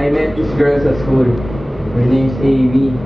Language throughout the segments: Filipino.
I met this girl sa school. Her name's Amy.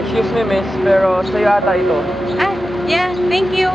Excuse me miss, pero sa'yo ata ito. Ah, yeah, thank you.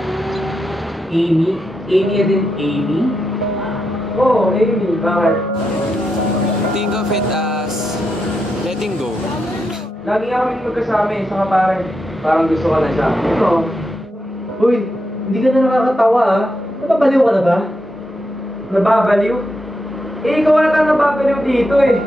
Amy? Amy as in Amy? Oo, Amy. Bakit? Think of it as letting go. Lagi nga kami magkasama eh, saka parang gusto ka na siya. Ito. Uy, hindi ka na nakakatawa ah. Napapaliw ka na ba? Nababaliw? Eh, ikaw ata nababaliw dito eh.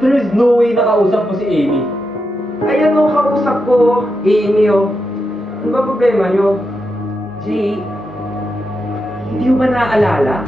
There is no way nakausap mo si Amy. Ayan o, kausap ko, Amy o. Ano ba problema nyo? Jay, hindi mo ba naaalala?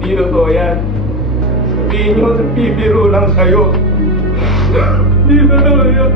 Hindi totoo yan. Sabihin nyo, nagbibiro lang kayo. Hindi totoo yan.